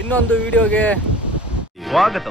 ಇನ್ನೊಂದು ವಿಡಿಯೋಗೆ ಸ್ವಾಗತ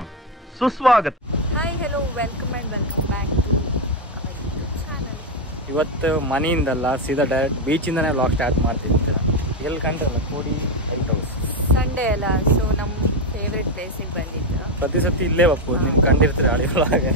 ಸುಸ್ವಾಗತ. Hi hello welcome back to our YouTube channel. ಇವತ್ತು ಮನೆಯಿಂದಲ್ಲ ಸೀದಾ ಡೈರೆಕ್ಟ್ ಬೀಚಿಂದನೇ ವ್ಲಾಗ್ ಸ್ಟಾರ್ಟ್ ಮಾಡ್ತಿದ್ದೆ. ಎಲ್ಲಿ ಕಂಡ್ರಲ್ಲ ಕೋಡಿ ಲೈಟ್ ಹೌಸ್. ಸಂಡೇ ಅಲ್ಲ, ಸೊ ನಮ್ಮ ಫೇವ್ರೆಟ್ ಪ್ಲೇಸಿಗೆ ಬಂದಿದ್ದು. ಪ್ರತಿ ಸತಿ ಇಲ್ಲೇ ಬಪ್ಪು ನಿಮ್ಗೆ ಕಂಡಿರ್ತೀರಿ ಹಳಿ ವ್ಲಾಗ್.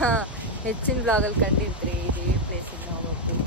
ಹಾಂ, ಹೆಚ್ಚಿನ ವ್ಲಾಗಲ್ಲಿ ಕಂಡಿರ್ತೀರಿ ಇದೇ ಪ್ಲೇಸಿಗೆ ನಾವು ಹೋಗ್ತೀವಿ.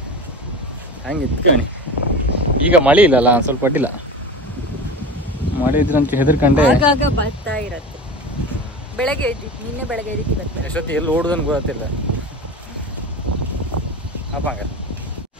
ಹಂಗೆ ಇತ್ಕಣಿ. ಈಗ ಮಳೆ ಇಲ್ಲಲ್ಲ, ಸ್ವಲ್ಪ ಅಡ್ಡಿಲ್ಲ. ಮಳೆ ಇದ್ರಂತ ಹೆದರ್ಕಂಡೆ ಆಗಾಗ ಬರ್ತಾ ಇರತ್ತೆ. ಬೆಳಗ್ಗೆ ನಿನ್ನೆ ಬೆಳಗ್ಗೆ ಇವತ್ತು ಎಷ್ಟೊತ್ತಿ ಎಲ್ಲಿ ಓಡುದನ್ ಗೊತ್ತಿಲ್ಲ. ಅಪ್ಪಂಗ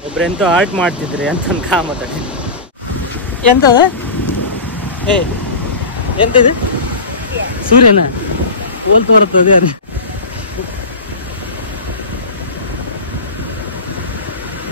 ಒಬ್ರೆಂತೂ ಆರ್ಟ್ ಮಾಡ್ತಿದ್ರಿ ಅಂತ ಕಾಮತಾಡಿ. ಎಂತದ ಏ ಎಂತಿದೆ? ಸೂರ್ಯನ ಓಲ್ ತೋರುತ್ತದೆ.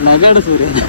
ನಗಾಡು ಸೂರ್ಯನ.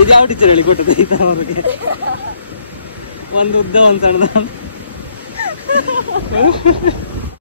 ಇದು ಯಾವ ಟೀಚರ್ ಹೇಳಿ ಕೊಟ್ಟದ್ದು ಈ ತರ ಅವ್ರಿಗೆ? ಒಂದು ಉದ್ದ ಒಂದು ಸಣ್ಣದ.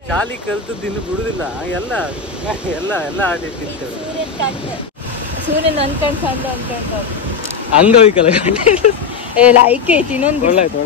ಶಾಲಿ ಕಲ್ತದ್ದು ಇನ್ನು ಬಿಡುದಿಲ್ಲ. ಎಲ್ಲ ಎಲ್ಲ ಎಲ್ಲ ಆಡಿಟ್ಟಿರ್ತೇವೆ. ಸೂರ್ಯನ ಅನ್ಕೊಂಡು ಅಂಗವಿಕಲ ಲೈಕ್ ಐತಿ. ಇನ್ನೊಂದು ಒಳ್ಳಾಯ್ತು.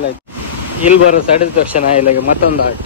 ಇಲ್ಲಿ ಬರೋ ಸ್ಯಾಟಿಸ್ಫ್ಯಾಕ್ಷನ್ ಇಲ್ಲ. ಮತ್ತೊಂದು ಆರ್ಟ್.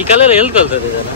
ಈ ಕಲರ್ ಎಲ್ಲಿ ಕಲ್ತದೆ ಇದನ್ನ?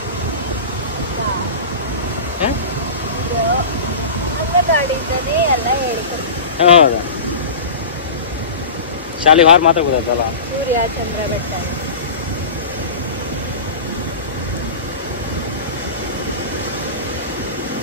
ಹೌದಾ? ಶಾಲೆ ವಾರ ಮಾತ್ರ ಗೊತ್ತಾಯ್ತಲ್ಲ. ಸೂರ್ಯ ಚಂದ್ರ ಬೆಟ್ಟ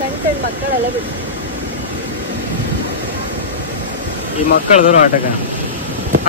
ಸಣ್ಣ ಮಕ್ಕಳೆಲ್ಲ ಬಿಟ್ಟು ಈ ಮಕ್ಕಳದವರು ಆಟಕ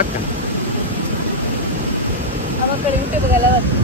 ಅಕ್ಕ ಆ ಮಕ್ಕಳು ಯೂಟ್ಯೂಬ್ಗೆಲ್ಲ ಬರ್ತಾರೆ.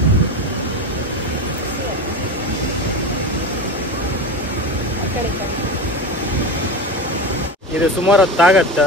ಇದು ಸುಮಾರು ಹೊತ್ತಾಗತ್ತ.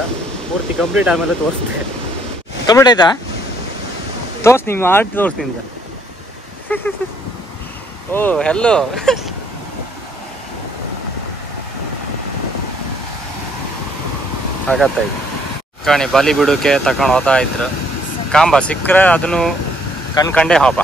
ಪೂರ್ತಿ ಕಂಪ್ಲೀಟ್ ಆದ್ಮೇಲೆ ತೋರಿಸ್ತೆ. ಕಂಪ್ಲೀಟ್ ಆಯ್ತಾ? ತೋರ್ಸ್, ನಿಮ್ಮ ಆರ್ಟ್ ತೋರಿಸ್ತೀನಿ. ಓ ಹೆಲ್ಲೋ. ಆಗತ್ತಾಯ್ತು ಕಾಣಿ. ಬಲಿ ಬಿಡೋಕೆ ತಕೊಂಡು ಹೋಗ್ತಾ ಇದ್ರು. ಕಾಂಬ ಸಿಕ್ಕರೆ ಅದನ್ನು ಕಂಡೇ ಹಾಪ.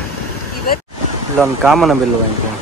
ಇಲ್ಲೊಂದು ಕಾಮನ ಬಿಲ್ಲು ನನಗೆ.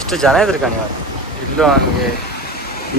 ಎಷ್ಟು ಜನ ಇದ್ರು ಕಾಣಿ ಅವತ್ತು. ಇಲ್ಲೂ ನನಗೆ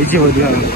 ಈಜಿ ಹೋದ್ವಿ. ನನಗೆ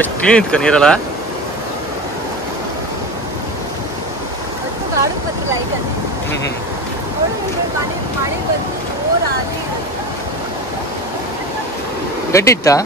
ಎಷ್ಟು ಕ್ಲೀನ್ ಇತ್ತು ನೀರಲ್ಲ. ಗಟ್ಟಿ ಇತ್ತಾ?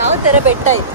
ಯಾವ ತರ ಬೆಟ್ಟ ಇತ್ತು.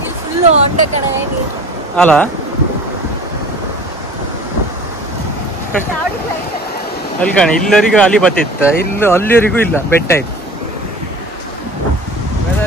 ಇಲ್ಲಿ ಫುಲ್ ಹೊಂಡ ಕಣ ನೀರು ಅಲ್ಲ. ಅಲ್ಲಿ ಕಾಣಿ ಇಲ್ಲರಿಗೂ ಅಲ್ಲಿ ಬತ್ತಿತ್ತ. ಇಲ್ಲ ಅಲ್ಲಿವರಿಗೂ ಇಲ್ಲ, ಬೆಟ್ಟ ಇತ್ತು.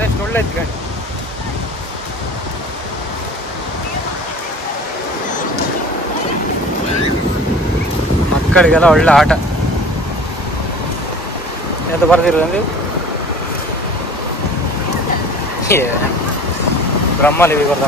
ಎಷ್ಟು ಒಳ್ಳೆ ಇತ್ತು ಕಾಣಿ. ಮಕ್ಕಳಿಗೆಲ್ಲ ಒಳ್ಳೆ ಆಟ. ಎಂತ ಬರ್ದಿರೋದು ಬ್ರಹ್ಮಲಿವಿ ಬರ್ದ.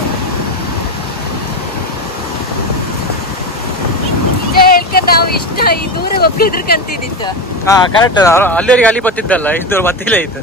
ನಾವು ಇಷ್ಟ ಈ ದೂರ ಒಬ್ರು ಕಂತಿದ್ದಿತ್ತು. ಹಾ ಕರೆಕ್ಟ್. ಅಲ್ಲಿವರೆಗೆ ಅಲ್ಲಿ ಬತ್ತಿದ್ದಲ್ಲ, ಇದು ಬತ್ತಿಲ್ಲ ಇತ್ತು.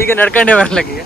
ಈಗ ನಡ್ಕೊಂಡೇ ಬರ್ಲಕ್ಕೆ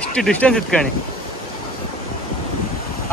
ಎಷ್ಟು ಡಿಸ್ಟೆನ್ಸ್ ಇತ್ತು ಕಾಣಿ.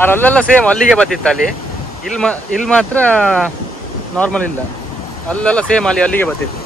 ಅಲ್ಲೆಲ್ಲ ಸೇಮ್ ಅಲ್ಲಿಗೆ ಬತ್ತಿತ್ತು. ಅಲ್ಲಿ ಇಲ್ಲಿ ಮಾತ್ರ ನಾರ್ಮಲ್ ಇಲ್ಲ. ಅಲ್ಲೆಲ್ಲ ಸೇಮ್ ಅಲ್ಲಿಗೆ ಬತ್ತಿತ್ತು.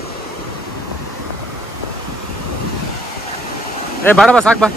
ಏ ಬೇಡ ಬಾ, ಸಾಕು ಬಾ.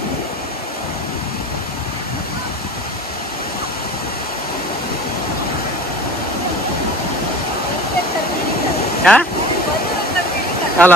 ಅಲ್ಲ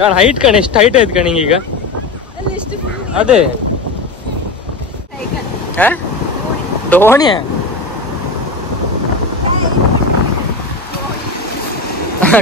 ಕಾಣ ಹೈಟ್ ಕಣ. ಎಷ್ಟು ಹೈಟ್ ಆಯ್ತು ಕಣ ಈಗ. ಅದೇ ಧೋಣಿ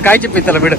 ಕಾಯಿ ಚಿಪ್ಪಿತ್ತಲ್ಲ ಬಿಡು.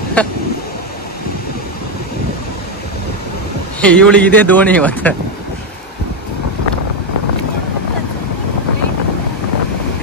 ಇವಳಿಗೆ ಇದೇ ಧೋಣಿ ಇವತ್ತು.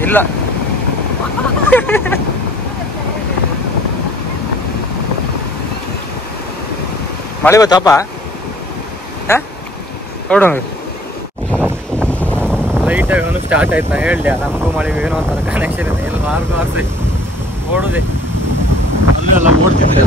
ಇಲ್ಲ ಮಳೆ ಬತ್ತಪ್ಪ. ಲೈಟ್ ಮಂತ್ಯಾಗ ಸ್ಟಾರ್ಟ್ ಆಯ್ತು. ನಾ ಹೇಳಿ ನಮಗೂ ಮಳೆಗೂ ಏನೋ ಒಂಥರ ಕನೆಕ್ಷನ್ ಇದೆ. ಎಲ್ಲ ಆರ್ಸಿ ಓಡುದೆ ಅಲ್ಲೆಲ್ಲ ಓಡ್ತಿದ್ರಿ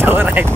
ಜೋರಾಯ್ತು.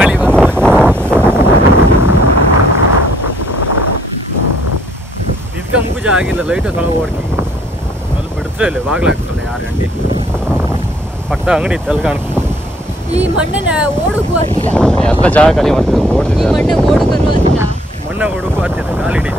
ಮಳೆ ಬಂತು. ನಿದ್ಕ ಮುಗುಜ ಆಗಿಲ್ಲ. ಲೈಟ್ ತೊಳಗೆ ಓಡ್ಕಿ ಅಲ್ಲಿ ಬಿಡ್ತಾರೆ ಇಲ್ಲಿ ಬಾಗ್ಲಾಗ್ತಲ್ಲ 6 ಗಂಟೆ. ಪಕ್ಕದ ಅಂಗಡಿ ಇತ್ತು ಅಲ್ಲಿ ಕಾಣ. ಈ ಮಣ್ಣನ ಓಡಕ್ಕೂ ಆಗ್ತಿಲ್ಲ. ಎಲ್ಲ ಜಾಗ ಖಾಲಿ ಮಾಡ್ತಿದ್ರು. ಓಡ್ತಿದ್ದೆ ಮಣ್ಣೆ ಓಡಕ್ಕೂ ಆಗ್ತಿಲ್ಲ. ಮಣ್ಣೆ ಓಡಕ್ಕೂ ಆಗ್ತಿದೆ. ಕಾಲಿಡಿ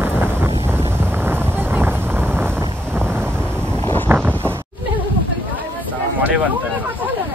ಮಳೆ ಬಂತ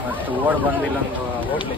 ಮತ್ತು ಓಡ್ ಬಂದಿಲ್ಲ ಒಂದು ಹೋಟ್ಲಿ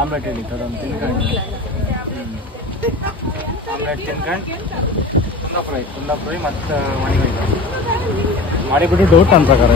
ಆಮ್ಲೆಟ್ ಹೇಳಿತ್ತು. ಅದೊಂದು ತಿನ್ಕೊಂಡು ಆಮ್ಲೆಟ್ ತಿನ್ಕೊಂಡು ಕುಂದಾಪುರ ಮತ್ತು ಮನೆಗೆ ಮಾಡಿಬಿಟ್ಟು ಡೌಟ್ ನನ್ನ ಪ್ರಕಾರ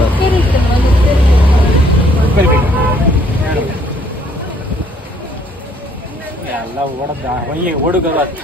ಎಲ್ಲ ಓಡದ ಹೊಯ್ಯ ಓಡುಗರು ಅರ್ಥ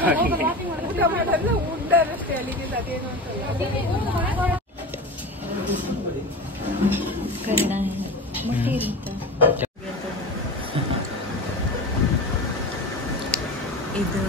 ಇದು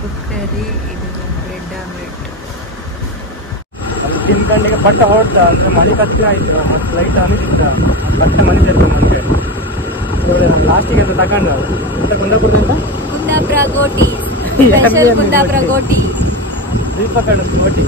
ಕುಕ್ಕರಿ, ಇದು ಬ್ರೆಡ್ ಆಮ್ಲೆಟ್. ಅದು ತಿನ್ಕೊಂಡಿಗೆ ಬಟ್ಟ ಹೊಡ್ದ ಅಂದ್ರೆ ಮನೆ ಕತ್ತಿ ಆಯ್ತು. ಮತ್ತು ಲೈಟ್ ಅನಿಸಿದ್ದ ಬಟ್ಟೆ ಮನೆ ಸೇರ್ತು ನನಗೆ. ಲಾಸ್ಟಿಗೆ ಅಂತ ತಗೊಂಡು ಕುಂದಾಪುರದಿಂದ ಕುಂದಾಪುರ ಗೋಟಿ ಸ್ಪೆಷಲ್. ಕುಂದಾಪುರ ಗೋಟಿ ದೀಪ ಕಡೆ ಗೋಟಿ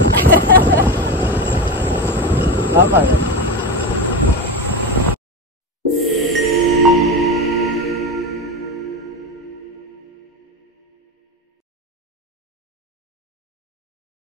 ಪಾಪ